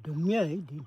Dumia ini.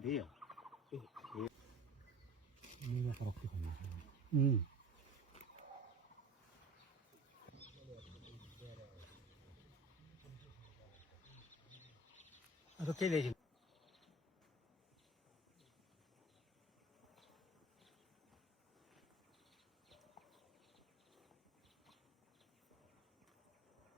Dia. Ini kerok di sana. Ada kele.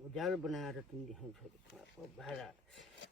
उजाल बनाएर तिमीले भाडा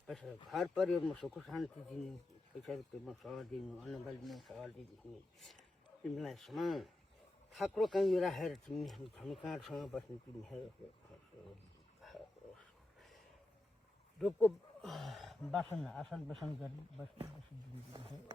पैसा घर परिवारमा सुख शान्ति दिने पैसा रुपियाँमा सह दिनु अन्नबालीमा सह दिनु तिमीलाई समान थाक्रो कहीँ राखेर तिमी धनीकाँडसँग बस्ने तिमीहरू रुखको बासन आसन बसन गरी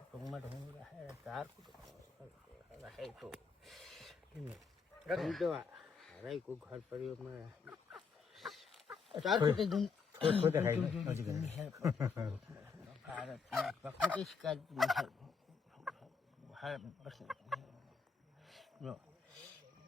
ढुङ्गा ढुङ्गा राखेर चारको राखेको तिमी र राईको घर परिवारमा चार कुटे दिन खुद है भारत प्रकृति का हर बस नो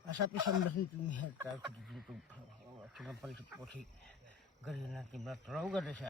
असा पिसन बसन तिमी है चार कुटे दिन तो चुनाव परिषद पछि गरिएन तिमीलाई ट्राउ गर्दैछ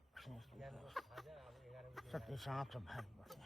सत्य साँप छ भाग बस्ने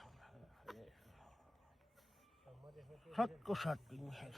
सतको सत तिमी है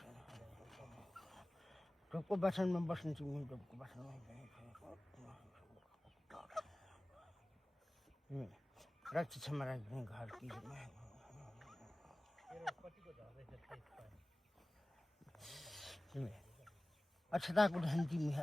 ढोकको बासनमा बस्ने तिमी ढोकको बासनमा रक्त छमरा घर की अच्छा को धन्ती में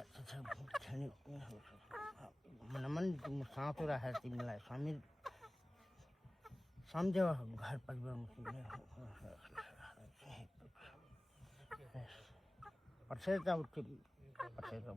मन तुम साँचो राखेर तिमीलाई समेत सम्झ्यौ घर परिवारमा पर्सेता उठ्यो पर्सेता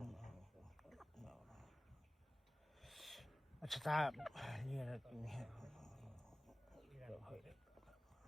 अच्छा लिएर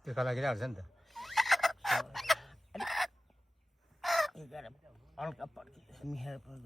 त्यो लागिरहेको छ नि त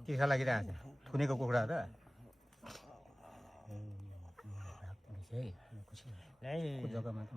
के लागिरहेको छ थुनेको कुखुरा त जग्गामा त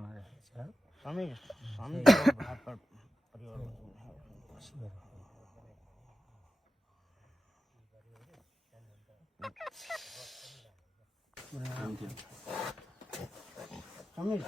समेत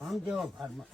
हम देव घरमा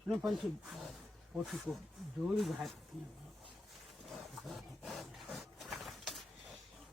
सुन पंछी पोछीको जोडी भात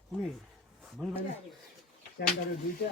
कुनै भन्दैन चान्दाले दुईटा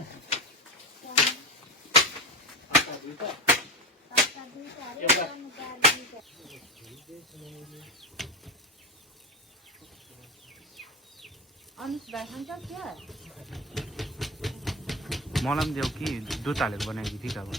मलम देऊ कि दुध हालेर बनाएको थिएँ अब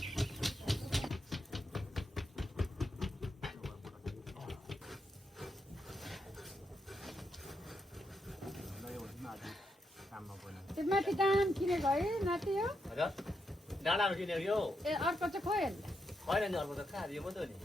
माथि काम किने गए नाति हो डाँडामा किने यो ए अर्को चाहिँ खोइ होइन नि अर्को त कहाँ यो मात्रै नि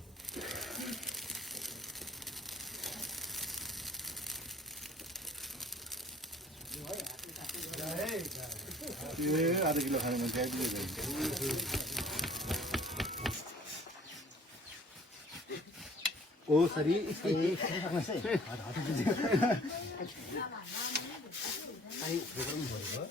आधा किलो खानु मन थियो ओ सरी आई प्रोग्राम भयो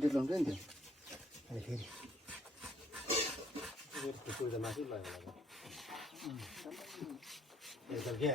डेढ नि त्यो अनि फेरि यो त माथि लाग्यो एउटा के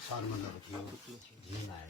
सरमनको थियो झिन आयो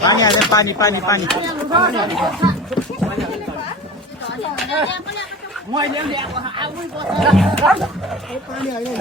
पानी हाले पानी पानी पानी मैले ल्याएको आउनै पर्छ पानी हाल्यो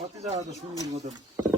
कति जग्गा त सुँगुरको त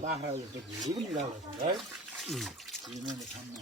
बाख्रा जस्तो भुँडी पनि राम्रो छ है मैले खान्न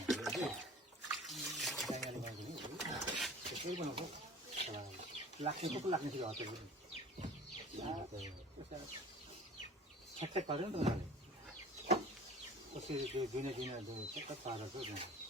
लाग्ने को लाग्ने थियो हतार छ्याक पार्यो नि त उनीहरूले कसरी त्यो दिने छ्याक पारेको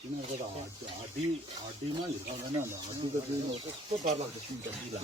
तिनीहरूको त हड्डीमा हिर्काउँदैन नि हड्डीको दिने कस्तो डर लाग्छ तिनवटा बिला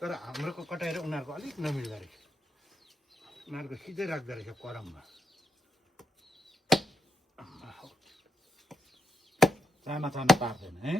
तर हाम्रोको कटाएर उनीहरूको अलिक नमिल्दो रहेछ उनीहरूको सिधै राख्दो रहेछ करममा चाना पार्दैन है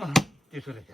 त्यसो रहेछ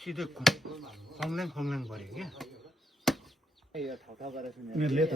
सिधै फङ्ल्याङ पऱ्यो क्या उनीहरूले त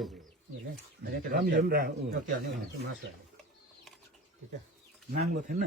नाङ्लो थिएन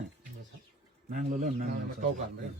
नाङ्लो ल नाङ्लो टाउको हाल्दैन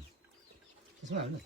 त्यसमा हाल्नु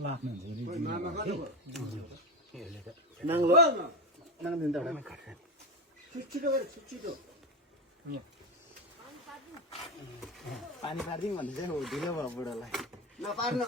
लाग्ने नाङ्लो नाङ्दिन्छ पानी पारिदिउँ भने चाहिँ ढिलो भयो बुढोलाई नपार्न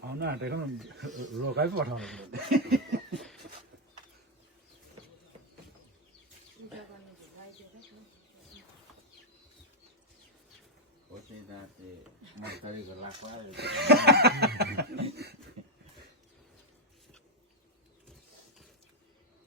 आउनु आँटेको रोकाइ पठाउनु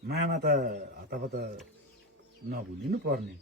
मामा त हतापत नभुलिनु पर्ने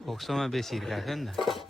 फोक्सोमा बेसी हिर्काएको थियो नि त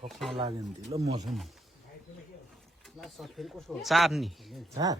फोक्समा लाग्यो भने ढिलो मर्छु नि चार नि चार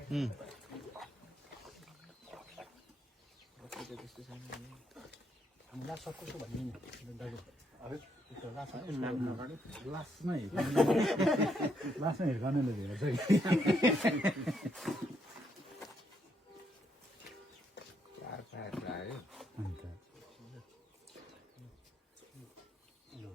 लास्टमा हिर्काउनेले हेर्छ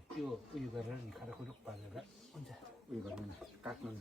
त्यो उयो गरेर नि खाएर खुरुक पारेर हुन्छ उयो गर्नु न काट्नु न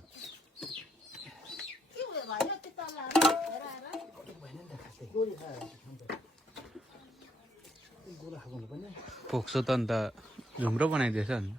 फोक्सो त अन्त झुम्रो बनाइदिएछ नि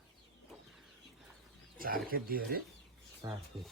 चार खेप दियो अरे चार खेप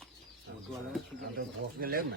फोक्सले ल्याउ न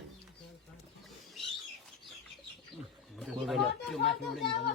कोही बेला त्यो माथिबाट निकाल्नु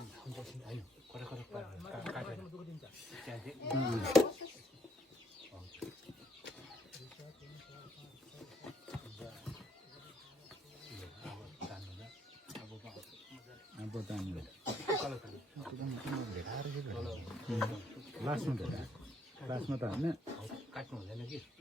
लास्टमा त होइन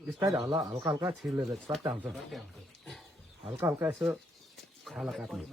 बिस्तारै हल्का हल्का छिलेर सट्टा हुन्छ हल्का हल्का यसो खाला काट्नु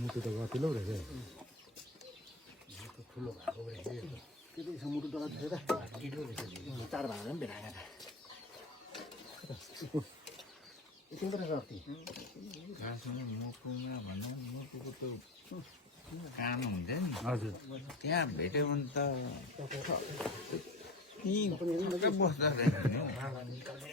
मुटु त गतिलो रहेछ ठुलो भएको रहेछ मुटु त चार भाग पनि भेटाएन मुटुमा भनौँ मुटुको त्यो कान हुन्छ नि हजुर त्यहाँ भेट्यो भने त बस्दो रहेछ नि हौ।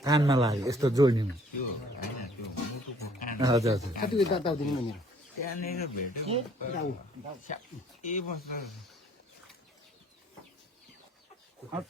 कानमा लाग्यो यस्तो जोड्नेमा त्यो होइन त्यो मुटुको कान हजुर हजुर त्यहाँनिर भेट्यो भने त स्याक्कै बस्दो रहेछ।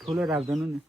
ठुलै राख्दैन नि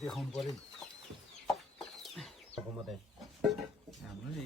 देखाउनु पर्यो हाम्रो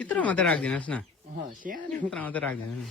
यत्रो मात्रै राखिदिनुहोस् न यत्रो मात्रै राखिदिनु नि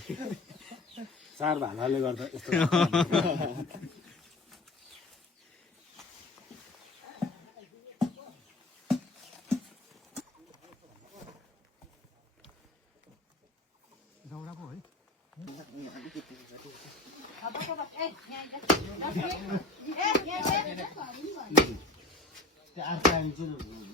चार भालाले गर्दा यस्तो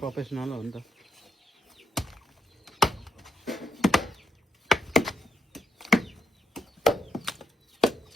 प्रोफेसनल हो नि त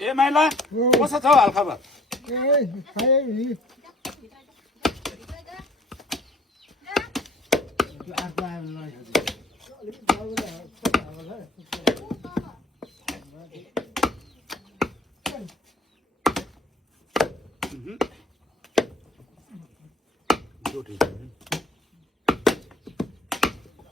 ए माइला कसो छ हालखबर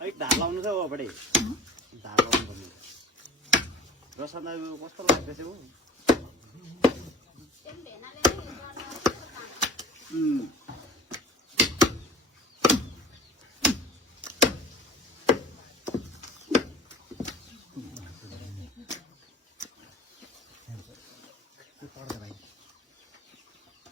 अलिक धार लाउनु छ हो बढी धार लाउनु पर्ने रसना कस्तो लाग्दैछ हो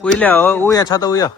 उहिले हो उयो छ त उयो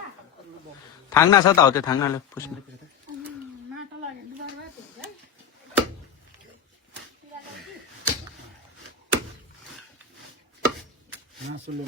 थाङ्ना छ त हो त्यो थाङ्नाले पुस्नु मासुले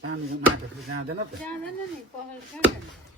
सानो माटोले जाँदैन त जाँदैन नि पहल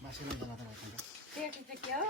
मासुले बनाएर राख्छ पेट चाहिँ के हो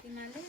तिमीले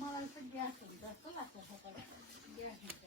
मलाई चाहिँ ग्यास हुन्छ जस्तो लाग्छ ग्यास हुन्छ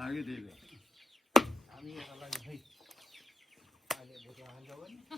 लाग्यो त्यही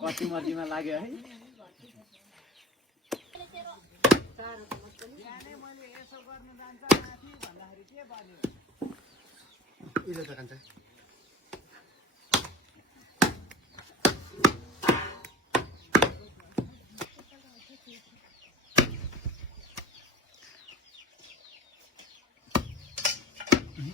कति मर्जीमा लाग्यो है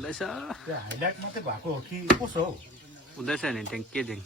चल्दैछ त्यो हाइलाइट मात्रै भएको हो कि कसो हौ हुँदैछ नि त्यहाँ के दिङ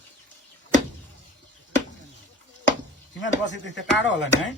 तिमीहरू बसेको त्यो टाढो होला नि है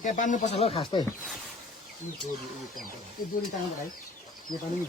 त्यहाँ बाँध्नुपर्छ होला खास चाहिँ यो डोरी तान्नु भाइ नेपाली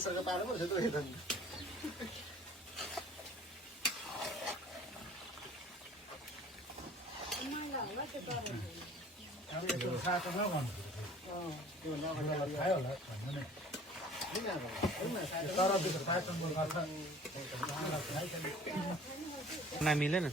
सरकार पार्नु पर्छ त नमिलेन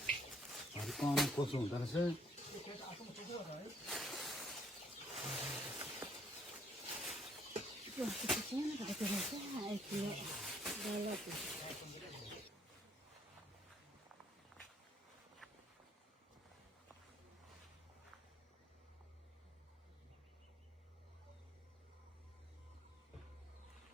कसो हुँदो रहेछ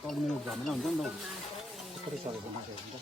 तल्लो झमेला हुन्छ नि त थोरै सरेको माछा हुन्छ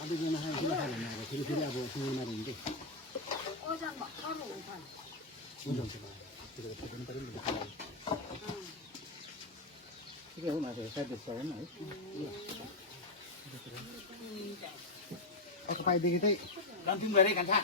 अझै बिना खायो किन खायो भने अब फेरि फेरि अब सुँगुरमारी हुन्थ्यो हुन्छ हुन्छ त्यतिखेर फुट्नु पऱ्यो नि ठिकै हो माछा साइड परेन है अर्को पाइदेखि चाहिँ कन्टिन्यू गरेँ कान्छा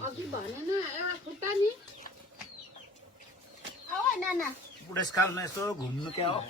अघि भनेन एउटा खुट्टा नि नाना बुढेसकालमा यसो घुम्नु क्या हो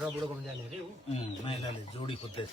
रबुडो गाउँ जाने अरे महिलाले जोडी खोज्दैछ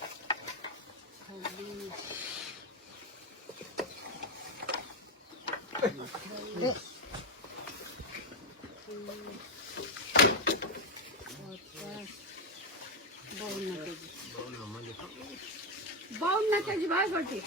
बाउन्न केजी भयो कति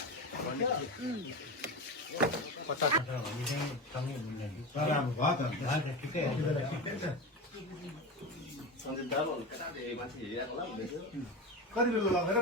कति बेला लगेर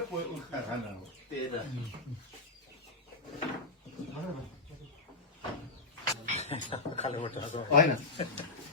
खाना हो होइन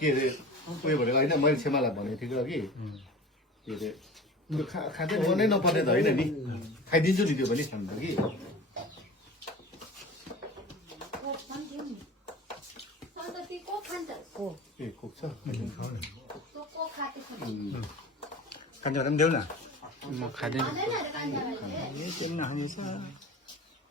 के अरे उयो भनेको होइन मैले छेमालाई भनेको थिएँ कि के अरे त्यो खाँदै गर्नै नपर्ने त होइन नि खाइदिन्छु नि त्यो पनि खानु त कि ए कोक छ कान्छालाई पनि देऊ न म खाँदैन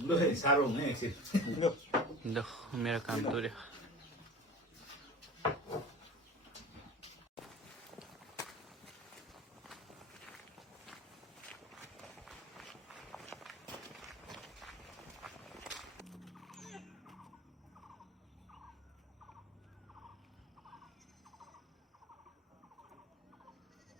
ल साह्रो हुने एकछिन ल मेरो काम तुर्यो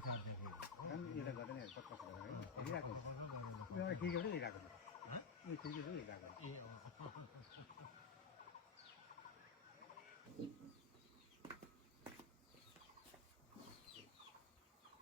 एउटा गर्दैन पक्का है हेरिरहेको एउटा खिर्कीबाट हेरिरहेको यो खिर्कीबाट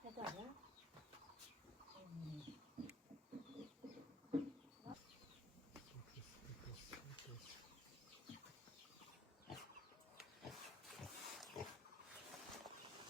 हेरिरहेको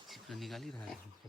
चिप्लो निकालिरहेको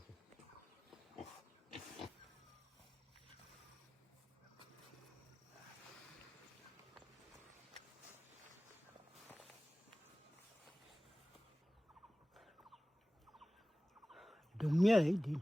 ढुङ्गिया है दिन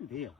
Dia.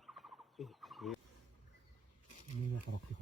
Ini apa rokok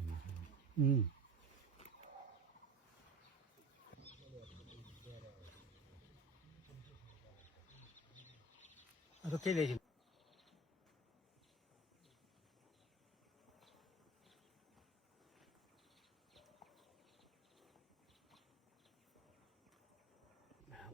ini? Ada ke lagi?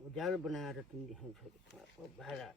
उजालो बनाएर तिमीदेखि छोडेको भाडा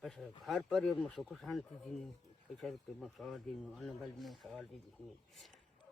पैसा घर परिवारमा सुख शान्ति दिने पैसा रुपियाँमा सह दिनु अन्नबालीमा सह दिने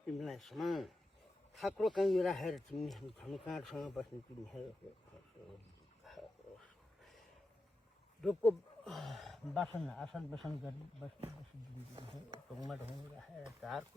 तिमीलाई समान थाक्रो काहीँ राखेर तिमीहरू धनुकाँडसँग बस्ने तिमीहरू ढुपको बासन आसन बसन गरी बस्ने ढुङमा ढुङ राखेर चारको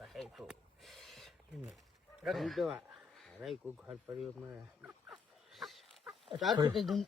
राखेको तिमी राईको घर परिवारमा चार कोटी दिन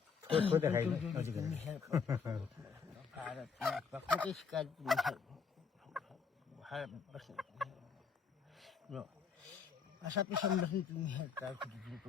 आशा पिछाडि बस्ने तिमीहरू चार कोटी दिनको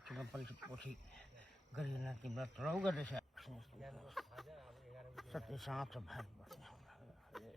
चुनाव पछि गरिएन तिम्रो तराउ गर्दैछ सत्य साँच भाग बस्ने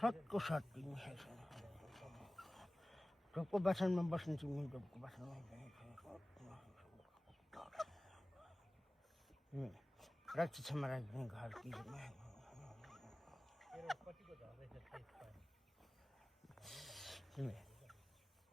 सतको सत तिमीहरू ढुपको बासनमा बस्ने तिमी ढुपको बासनमा रक्ष क्षमा राख्ने घर तिमीमा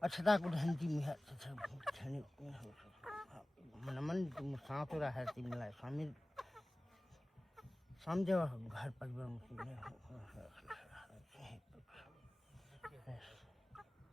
अक्षताको धन तिमी मन तिम्रो साँचो राखेर तिमीलाई समेत सम्झेर घर परिवारमा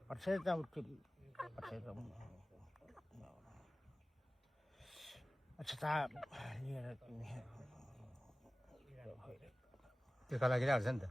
पछेता अक्षता लिएर त्यो लागि राख्छ नि त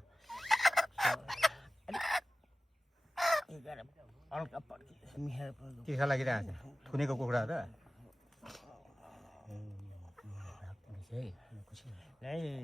हल्का मिहेर के लागि राख्छ थुनेको कुखुरा त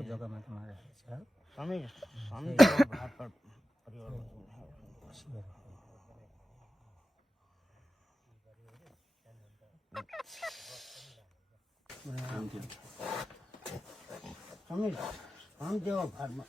जग्गामा त समय परिवार समय हम देव घरमा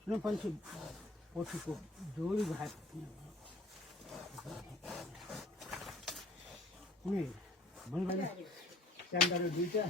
सुनपछि पोथीको जोडी भात भन्नु च्यान्दारो दुईटा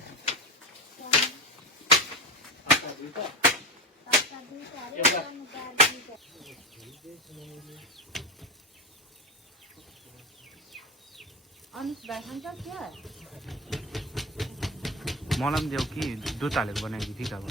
मलम देऊ कि दुध हालेर बनाएको थिएँ अब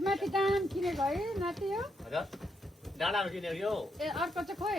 माथि दाम किने भयो नाति हो हजुर डाँडाहरू किनेको यो ए अर्को चाहिँ खोइ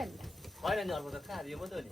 होइन नि अर्को त कहाँ यो मात्रै हो नि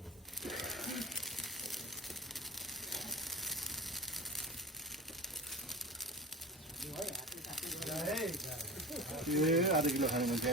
आधा किलो खाने मान्छे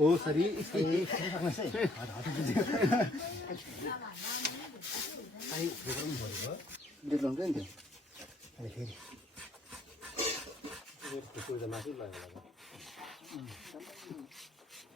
ओ सरी देख्नुहुन्छ नि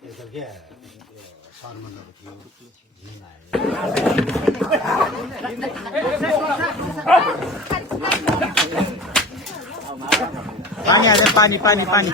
एउटा क्या सरमनहरू थियो झिङ्गा पानी हाल्यो पानी पानी पानी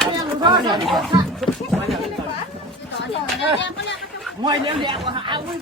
मैले ल्याएको आउनु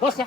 पर्छ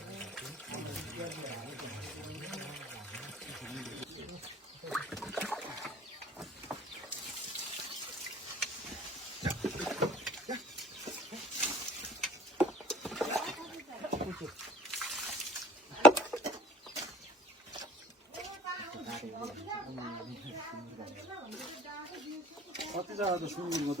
कति जग्गा त सुँगुरको त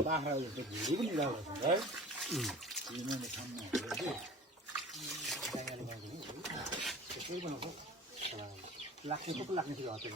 बाख्रा जस्तो भुँडी पनि लगाएको छ है मैले खानमा लाग्ने पो लाग्ने थियो हतै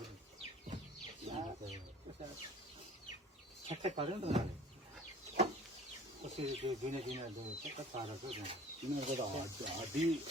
छ्याक्कै पार्यो नि त उनीहरूले कसरी त्यो दिने चक्क पारेर चाहिँ तिनीहरूको त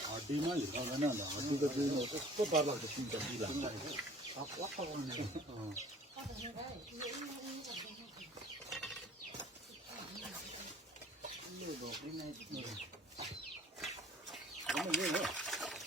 हड्डीमा हिर्काउँदैन अन्त हड्डी त दुई कस्तो डर लाग्छ सुन्छ बिला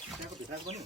त्यहाँको भित्राको पनि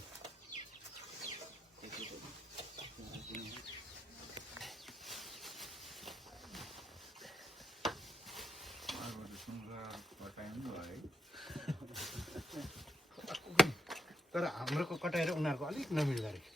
तर हाम्रोको कटाएर उनीहरूको अलिक नमिल्दो रहेछ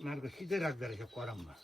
उनीहरूको सिधै राख्दो रहेछ करममा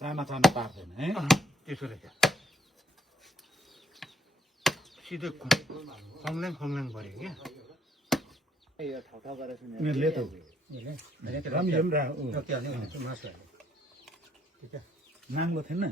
चामा पार्दैन है त्यसो रहेछ सिधै खङ्ल्याङ पऱ्यो क्या उनीहरूले त नाङ्लो थिएन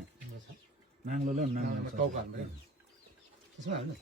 नाङ्लो ल नाङ्लो टाउको हाल्नु त्यसमा हाल्नु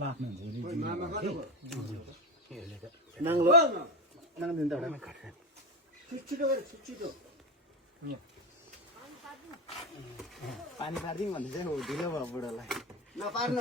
लाग्नु नाङ्लो दिन्छ पानी पारिदिउँ भन्दै चाहिँ ढिलो भयो बुढोलाई नपार्न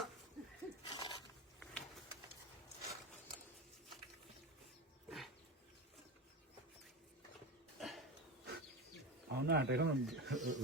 आउनु आँटेको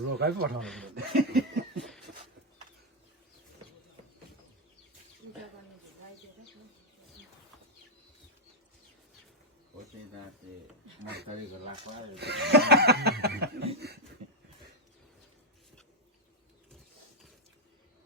रोकाइ पो पठाउनु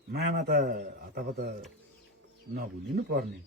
मामा त हतापत नभुलिनु पर्ने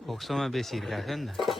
फोक्सोमा बेसी हिर्काएको थियो नि त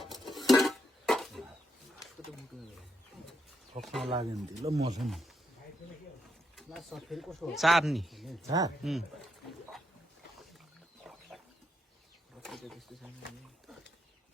फोक्समा लाग्यो भने ढिलो मर्छ नि चार नि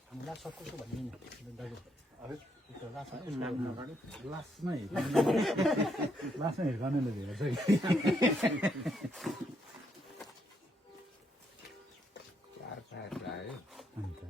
हामीलाई सब कसो भन्ने दाजु लास्टमा हिर्काउनेले हेर्छ कि चार पाँच आयो अन्त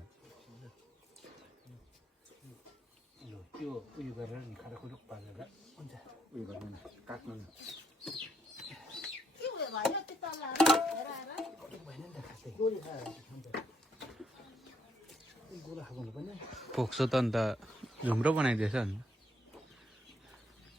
त्यो उयो गरेर नि खाडाखुडुक पारेर हुन्छ उयो गर्नु न काट्नु न के उयो भयो त्यो तल गोरा खानु पनि फोक्सो त अन्त झुम्रो बनाइदिएछ नि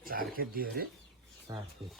चार खेप दियो अरे चार खेप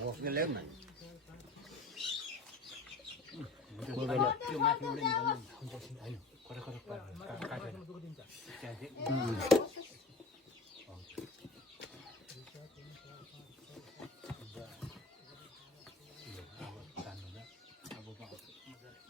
भोक्ने ल्याउ न त्यो माथिबाट निकाल्नु हुन्छ होइन खडा पारेर काटेर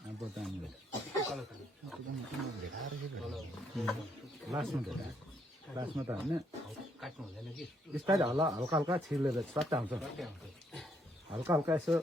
अब तान्नु लास्टमा त होइन काट्नु हुँदैन कि बिस्तारै हल्का हल्का छिर्लेर सट्टा हुन्छ हल्का हल्का यसो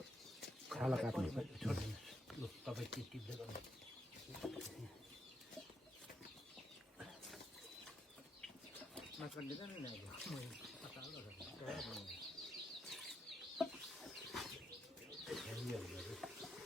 खाला काट्नु तपाईँ टिप्दै गर्नु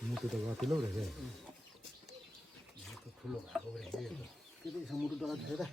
मुटु त गतिलो रहेछ ठुलो भएको रहेछ मुटु डल्ला थियो त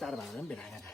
चार भाग पनि भेटाएर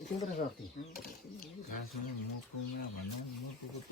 एकछिन त गर्थेँ खासमा मुटुमा भनौँ मुटुको त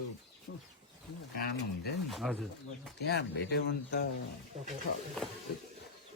कान हुन्छ नि हजुर त्यहाँ भेट्यो भने त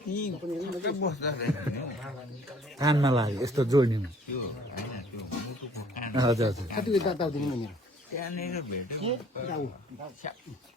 यहीँ ठक्कै बस्दो रहेछ नि हौ। कानमा लाग्यो यस्तो जोड्नेमा त्यो होइन त्यो मुटुको कान हजुर हजुर कति दाउदिनु मेरो त्यहाँनिर भेट्यो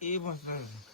ए बस्दो रहेछ।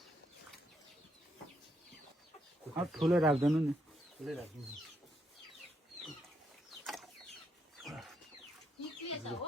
ठुलो राख्दैनु नि निक्लिएछ हो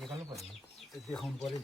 निकाल्नु पर्यो देखाउनु पर्यो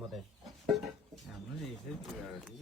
मात्रै हाम्रो यसै कुराहरू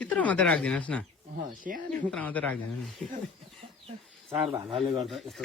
यत्रो मात्रै राखिदिनुहोस् न सानो यत्रो मात्रै राखिदिनु नि चार भालाले गर्दा यस्तो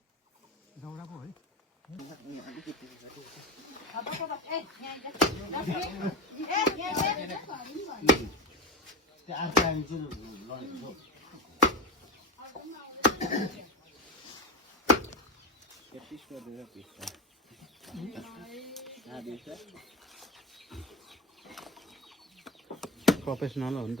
प्रोफेसनल हो नि त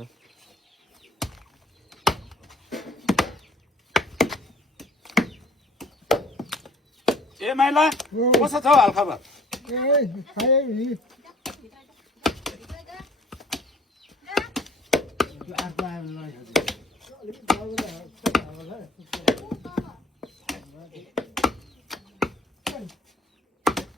ए माइला कसो छ हालखबर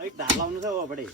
अलिक धार लाउनु छ हो बढी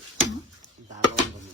धार लाउनु पर्ने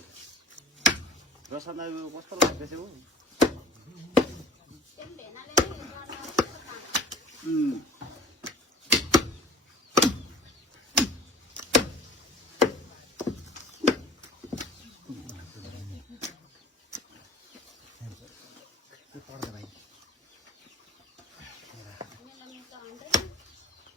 रसना कस्तो लाग्दैछ हो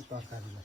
तरकारीलाई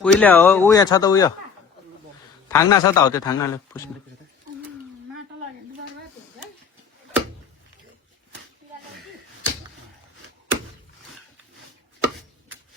उहिले हो उयो छ त उयो थाङ्ना छ त हो त्यो थाङ्नाले पुस्ने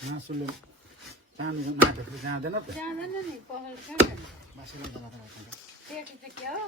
मासुले चाँदीको माटोले जाँदैन त जाँदैन नि पसल छ मासुले जाँदैन त्यही चाहिँ के हो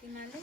तिमीले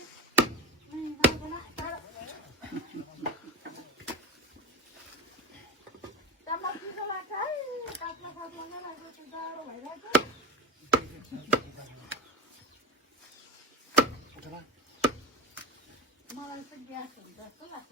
मलाई चाहिँ ग्यास हुन्छ जस्तो लाग्छ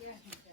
ग्यास हुन्छ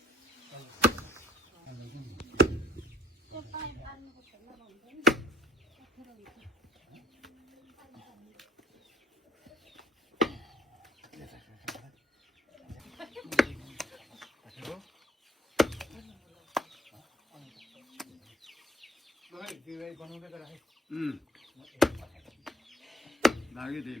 लाग्यो त्यही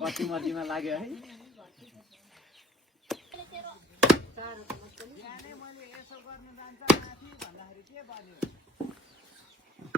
कति मतीमा लाग्यो है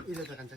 इले त कान्छ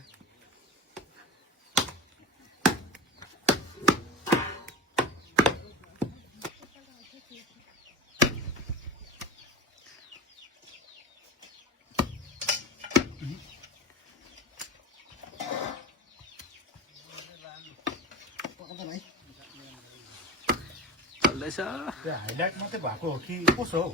चल्दैछ त्यो हाइलाइट मात्रै भएको हो कि कसो हौ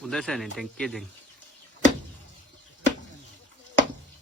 हुँदैछ नि त्यहाँ के दिङ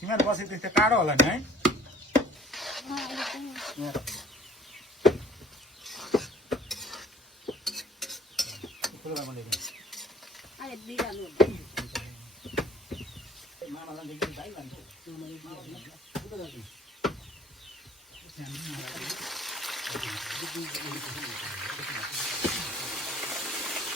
तिमीहरू बसेको त्यो टाढो होला नि है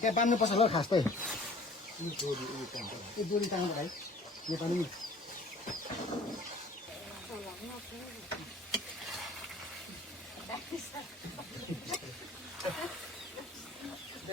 त्यहाँ बान्नुपर्छ होला खास चाहिँ यो डोरी तान्नु भाइ यो पनि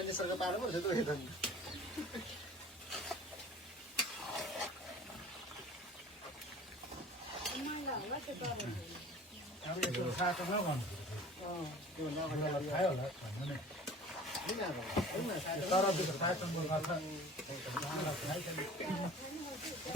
सरकार पार्नु पर्छ त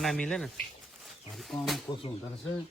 नमिलेन कहाँ कसो हुँदो रहेछ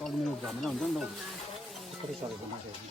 तल्लो झमेला हुन्छ नि त कसरी सरेको मासु हुन्छ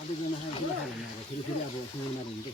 अलिकति किन खानु अब फेरि फेरि अब सुँगुरमारी हुन्छ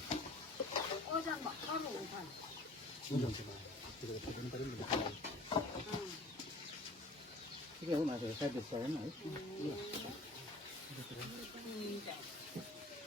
ठिकै हो मासु साइड सरेन है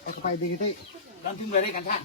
तपाईँदेखि चाहिँ अन्तिम गरे कान्छा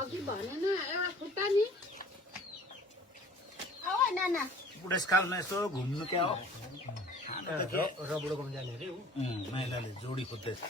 अघि भनेन एउटा खुट्टा नि नाना बुढेसकालमा यसो घुम्नु क्या हो रबुडो घुम्नु जाने अरे ऊ माइलाले जोडी खोज्दैछ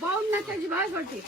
बाउन्न केजी भयो गोटी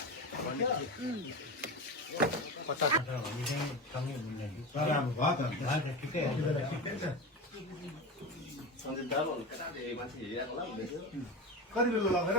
कति बेला लगेर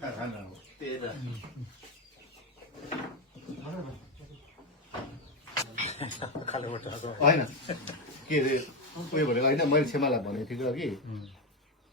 खाना हो त्यही त खालेबाट होइन के अरे उयो भनेको होइन मैले छेमालाई भनेको थिएँ कि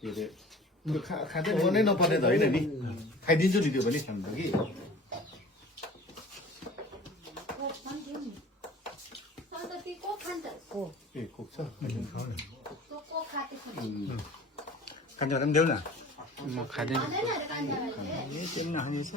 के अरे त्यो खाँदै मनै नपर्ने त होइन नि खाइदिन्छु नि त्यो पनि खानु त कि सन्तति को खान्छ ए कोक छ को खाते कान्छा पनि देऊ न म खाँदैन खाँदैन अरे कान्छाहरूले त्यो नखानेछ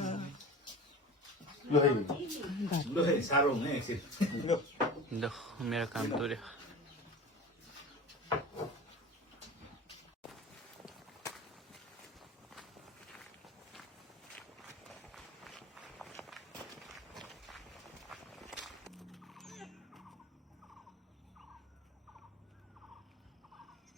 ल है लु है साह्रो हुने एकछिन ल मेरो काम तुर्यो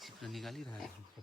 चिप्लो निकालिरहेको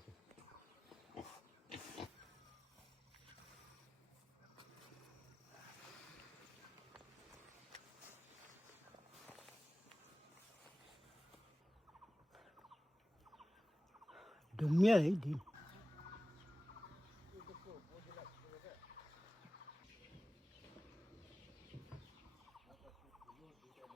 ढुम्या है दिन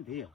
दियो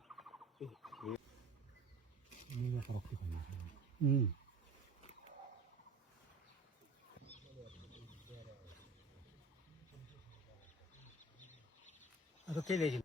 अब के ल्याइदिनु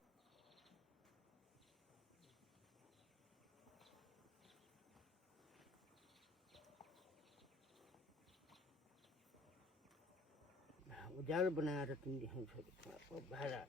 उज्यालो बनाएर तिमीदेखि छोरीको भाडा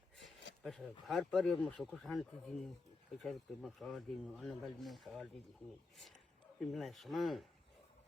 पैसा घर परिवारमा सुख शान्ति दिने पैसा रुपियाँमा सह दिनु अन्नबालीमा सह दिने तिमीलाई समान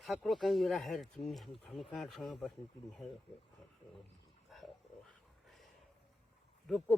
थाक्रो कहीँ राखेर तिमीहरू धनुकाँडसँग बस्ने तिमीहरू रुखको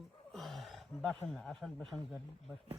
बासन आसन बसन गरी बस्ने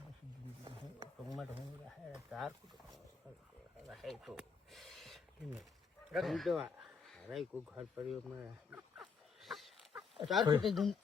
ढुङ्गा ढुङ्गा राखेर चारको राखेको तिमी राईको घर परिवारमा चारको जुन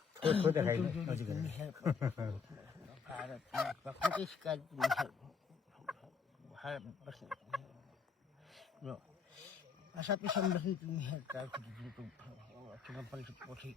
साथीसँग बस्ने तिमीहरू चारको जुन परिचय पछि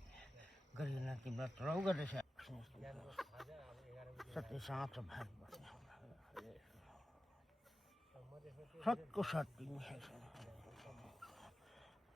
गरिएन तिमीलाई तराउ गर्दैछ सत्य साँचो भात बस्ने सतको सत तिमीहरू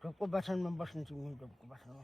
ढोकको बासनमा बस्ने तिमी ढोकको बासनमा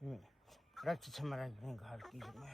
रक्षा क्षमा राख्ने घर तिमी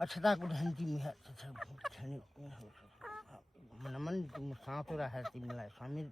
अक्षताको ध्यान तिमी मन तिमी साँचो राखेर तिमीलाई समेत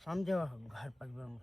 सम्झेवा घर परिवारमा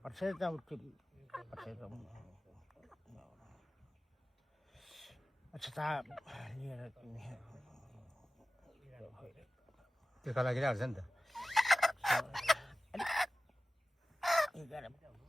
पर्सेर अक्षता लिएर त्यो लागिरहेको छ नि त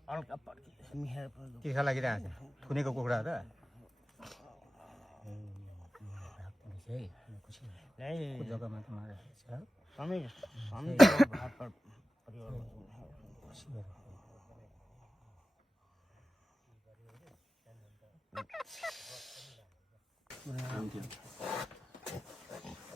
हल्का मिहेर तिखा लागिरहेको छ थुनेको कुखुरा त जग्गामा त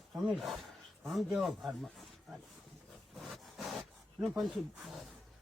समय देवा घरमा सुनपछि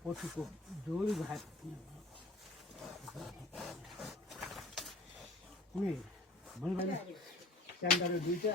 पोथीको जोडी भात कुनै भन्नु भएन च्याम्बारो दुईटा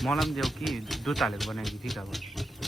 मलम देऊ कि दुध हालेर बनाएको थिएँ अब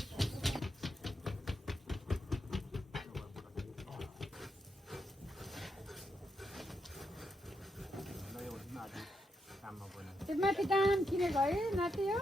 माथि दाम किने भयो नाति हो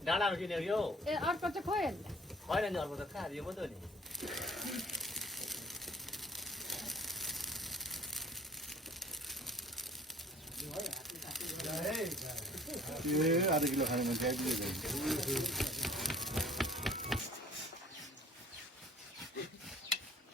डाँडामा किनेको यो ए अर्को चाहिँ खोइ होइन नि अर्को त कहाँ यो मात्रै हो नि आधा किलो खाने मान्छे आइपुग्यो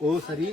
ओ सरी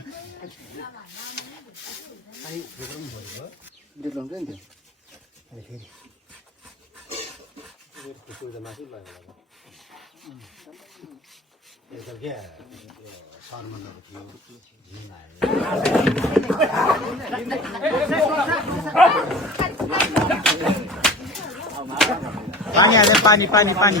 पानी हाले पानी पानी पानी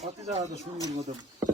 कति जग्गा त सुँगुरको त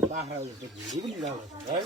बाख्रा जस्तो भुँडी पनि राम्रो छ है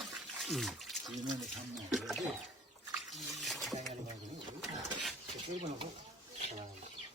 मैले खानमा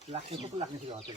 लाग्ने को लाग्ने थियो हतै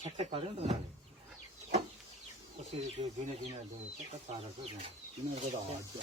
छक्कै पर्यो नि त उनीहरूले कसरी त्यो दिने चक्क पारेको तिनीहरूको त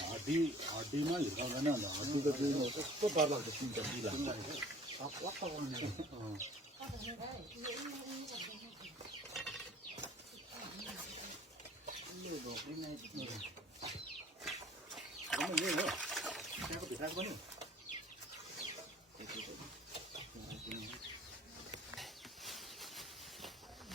हड्डीमा हिर्काउँदैन अन्त हड्डी त दिनु कस्तो डर लाग्छ सुन्छ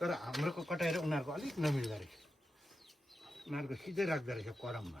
तर हाम्रो कटाएर उनीहरूको अलिक नमिल्दो रहेछ उनीहरूको सिधै राख्दो रहेछ करममा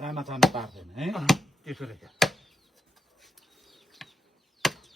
चामा पार्दैन है त्यसो रहेछ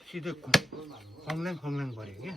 सिधै खङ्ल्याङ पऱ्यो क्या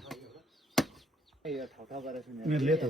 उनीहरूले त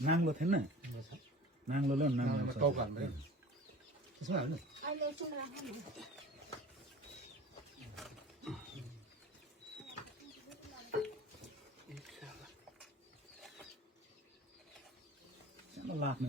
नाङ्लो थिएन नाङ्लो ल नाङ्लो टाउको हाल्नु त्यसमा हाल्नु लाग्ने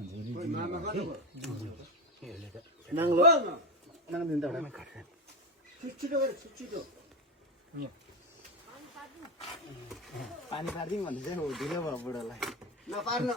पानी पारिदिउँ भन्दै चाहिँ ढिलो भयो बुढालाई नपार्नु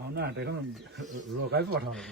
आउन आँटेको रोकाइ पो पठाउनु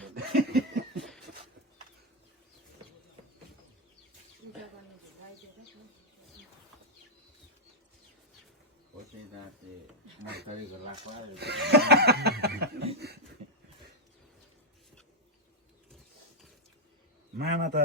मामा त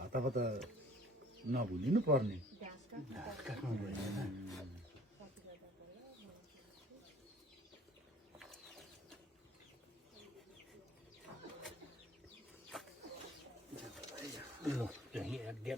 हतपत नभुलिनु पर्ने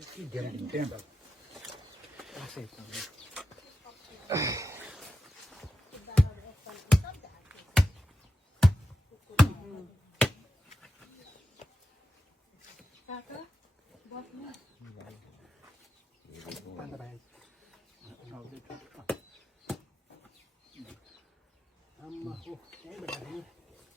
के ग्यारेन्टी त्यहाँ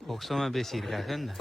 फोक्सोमा बेसी हिर्काएको थियो नि त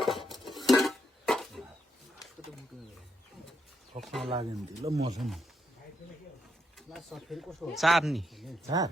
फक्समा लाग्यो भने ढिलो मर्छ नि चार नि चार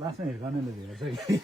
लास्टमा हिर्काउनेले भेट्छ कि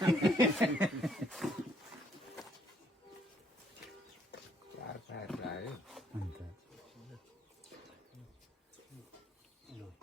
चार पाँच लाग्यो अन्त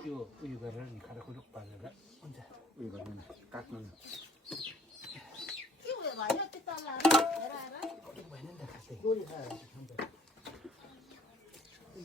त्यो उयो गरेर नि खाएर खुरुक पारेर हुन्छ उयो गर्नु न काट्नु न के उयो भयो त्यो तल हेर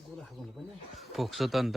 गोला खानु पनि फोक्सो त अन्त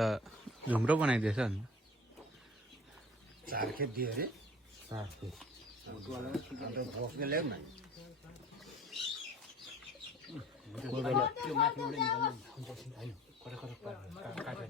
झुम्रो बनाइदिएछ नि चार खेप दियो अरे चार खेप ल्याउ न कोही बेला त्यो माथिबाट निकाल्नु हुन्छ होइन खडक खडक पारेर काटेर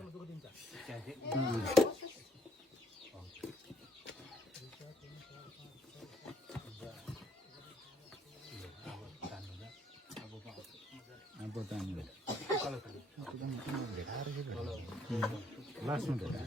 लास्टमा भेटा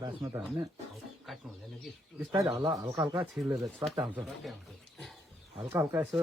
लास्टमा त होइन काट्नु हुँदैन कि बिस्तारै हल्का हल्का छिर्लेर सट्टा हुन्छ हल्का हल्का यसो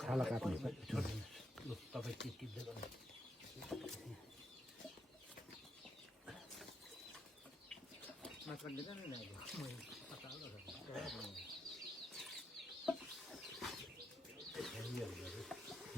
खाला काट्नु तपाईँ के टिप्दै गर्नु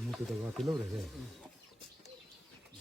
मुटु त गतिलो रहेछ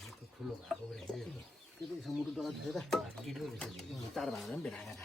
मुटु ठुलो भएको रहेछ के रहेछ मुटु त गतिलो त चार भाँडा पनि भेटाएन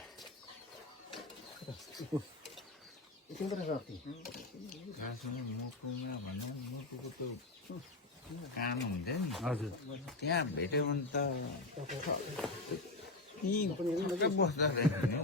एकछिन पनि गर्थी खासमा मुटुमा भनौँ मुटुको त्यो कान हुन्छ नि हजुर त्यहाँ भेट्यो भने त बस्दा रहेछ नि हौ।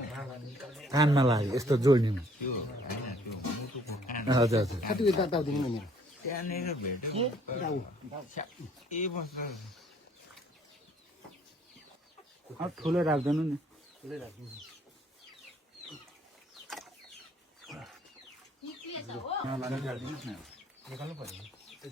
कानमा लाग्यो यस्तो जोड्नेमा त्यो होइन त्यो मुटुको कान हजुर हजुर कति दाउदेखि मेरो त्यहाँनिर भेट्यो भने त स्याक्कै बस्दा रहेछ। ठुलै राख्दैन नि निकाल्नु पर्यो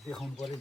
देखाउनु पर्यो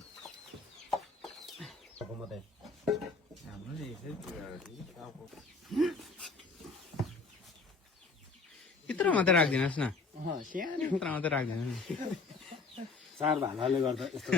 हाम्रो यसै यत्रो मात्रै राखिदिनुहोस् न सानो यत्रो मात्रै राखिदिनु नि चार भालाले गर्दा यस्तो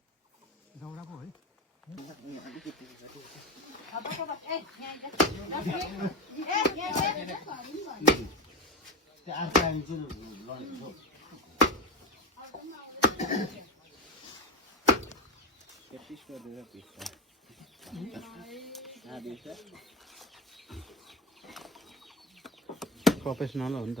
प्रोफेसनल हो नि त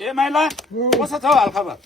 ए माइला कसो छ हालखबर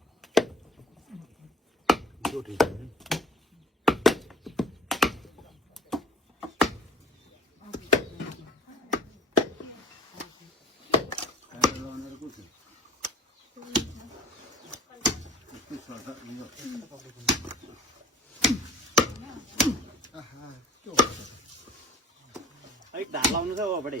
ढाल लाउनु छ हो बडे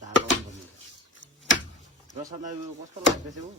ढाल लाउनु पर्ने रसना कस्तो लाग्दैछ हो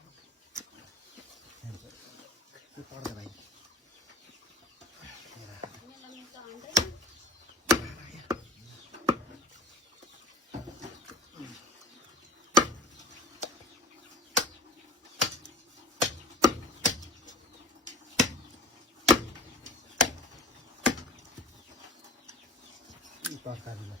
तरकारीलाई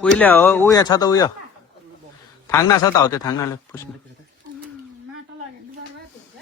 उहिले हो ऊ यहाँ छ त उयो थाङ्ना छ त हो त्यो थाङ्नाले पुस्ने माटो लाग्यो भने बर्बाद हुन्छ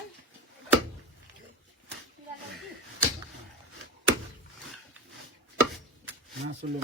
मासुले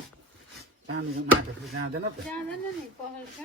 पानीको माटोहरू जाँदैन त जाँदैन नि पहल छ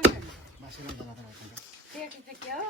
मासुले मात्र खान्छ पेट चाहिँ के हो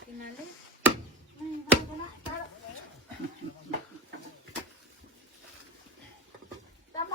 तिमीले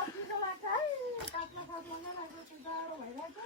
चिसो लाग्छ है काट्न सक्दैन लाग्यो त्यो जाडो भइरहेको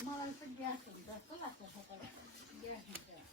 मलाई चाहिँ ग्यास हुन्छ जस्तो लाग्छ ग्यास हुन्छ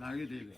लाग्यो त्यही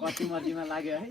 कति मर्जीमा लाग्यो है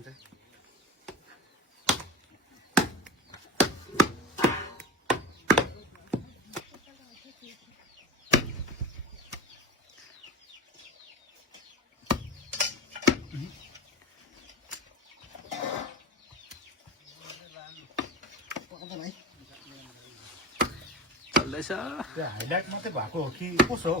चल्दैछ त्यो हाइलाइट मात्रै भएको हो कि कसो हौ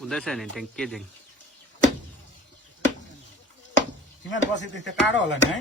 हुँदैछ नि त्यहाँ के दिङ तिमीहरू बसेको त्यो टाढो होला नि है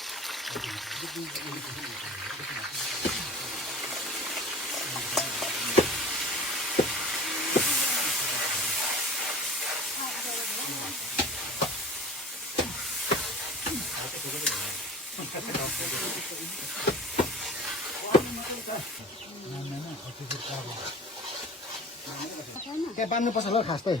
त्यहाँ बान्नुपर्छ होला खास चाहिँ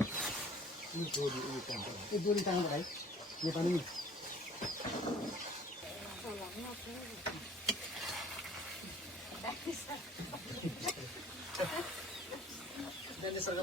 यो डोरी तान्नु भाइ यो पनि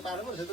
पारो पर्छ त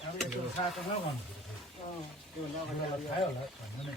अब यो सातो नगर्नु खायो होला भन्नु नि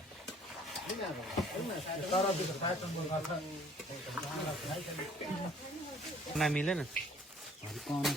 नमिलेन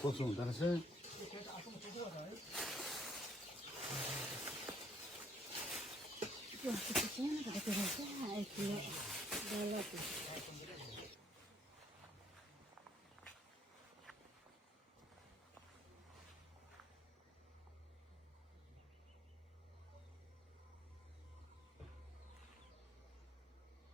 कसो हुँदो रहेछ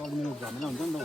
तल्लो झमेला हुन्छ नि त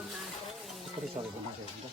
कति सरेको माछा हुन्छ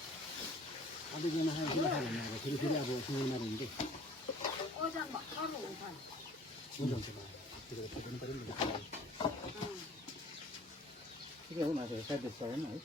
अलिकति नखायो किन खायो भने अब फेरि अब सुँगुरमा हुन्थ्यो ओजन भर्खर हुन्छ हुन्छ त्यो फुट्नु पऱ्यो नि ठिकै हो माछा साइड सरेन है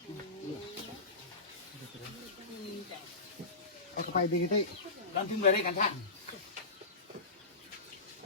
अर्को पाइदेखि चाहिँ कन्टिन्यू गरेँ कान्छा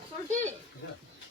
सोल्टी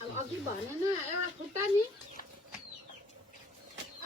अब अघि भनेन एउटा खुट्टा नि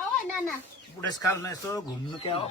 आऊ नाना बुढेसकालमा यसो घुम्नु क्या हो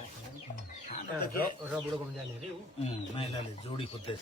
रबुडोकोमा जाने अरे ऊ माइलाले जोडी खोज्दैछ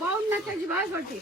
बाउन्न केजी भयो गोटी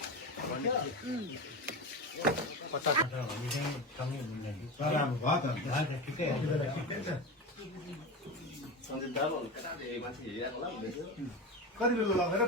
कति बेला लगेर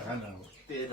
खाना हो त्यही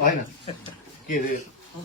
होइन के अरे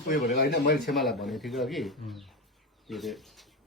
उयो भनेको होइन मैले छेमालाई भनेको थिएँ कि के अरे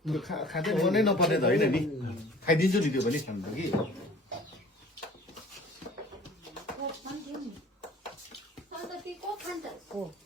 त्यो खाँदै मनै नपर्ने त होइन नि खाइदिन्छु नि त्यो पनि खानु त कि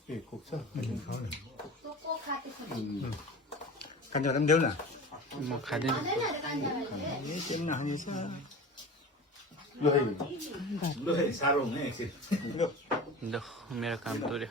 ए कोक छ कान्छा पनि देऊ न म खाँदैन ल है साह्रो हुने एकछिन ल मेरो काम तुर्यो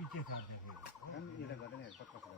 पिछे काट्दाखेरि यसलाई गर्दा नि पत्ता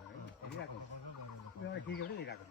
हेरिरहेको खिर्की पनि हेरिरहेको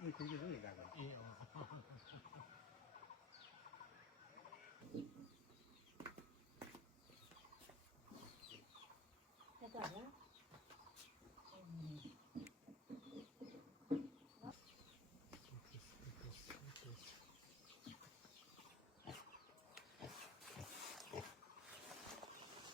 खिर्की पनि हेरिरहेको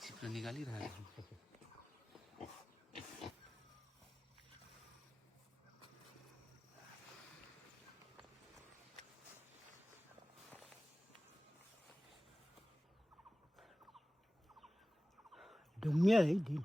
छिप्रो निकालिरहेको दुनिया है दिन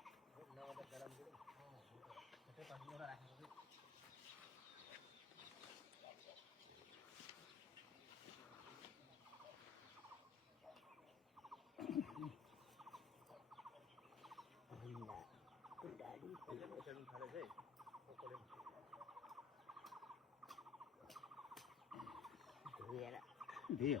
Dia.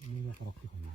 Ini kerok di sana.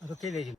Atau ke lagi?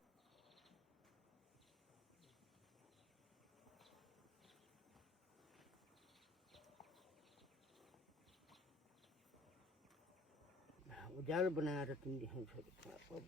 उजालो बनाएर तिमीले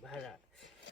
भाडा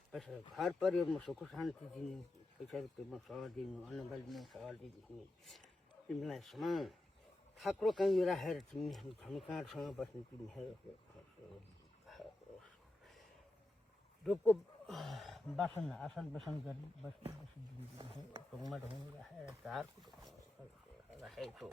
पैसा घर परिवारमा सुख शान्ति दिने पैसा रुपियाँमा सह दिनु अन्नबालीमा सह दिनु तिमीलाई समान थाक्रो कहीँ राखेर तिमीहरू धनकारसँग बस्ने तिमीहरू रुखको बासन आसन बसन गरी बस्ने ढुङ्गा ढुङ्गा राखेर चारको राखेको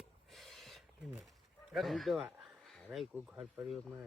तिमीहरू राईको घर परिवारमा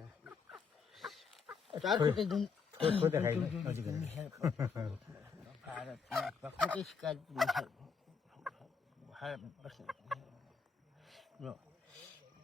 चार खोटे दिन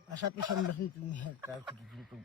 आशा पिछन बस्ने तिमीहरू चार खोटे दिन